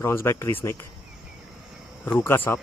ब्रॉन्झबॅक tree snake, रुका साप,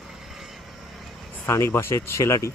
स्थानिक भाषेत शेलाटी,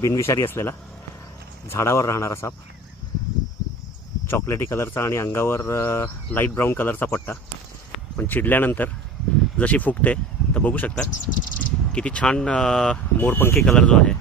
बिनविषारी असलेला, झाडावर राहणारा साप, चॉकलेटी कलरचा आणि अंगावर लाईट ब्राऊन कलरचा पट्टा. पण चिडल्यानंतर जशी फुगते तर बघू शकता किती छान मोरपंखी कलर जो आहे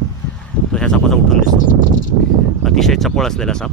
तो ह्या सापाचा उठून दिसतो. अतिशय चपळ असलेला साप.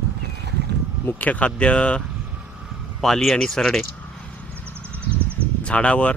मुख्य खाद्य पाली आणि सरडे. झाडावर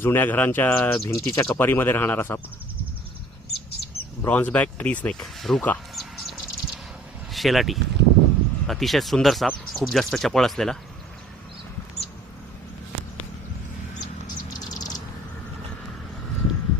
जुन्या घरांच्या भिंतीच्या कपारीमध्ये राहणारा साप. ब्रॉन्झबॅक ट्री स्नेक, रुका, शेलाटी. अतिशय सुंदर साप, खूप जास्त चपळ असलेला.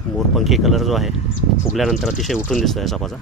मोरपंखी कलर जो आहे फुगल्यानंतर अतिशय उठून दिसतो या सापाचा.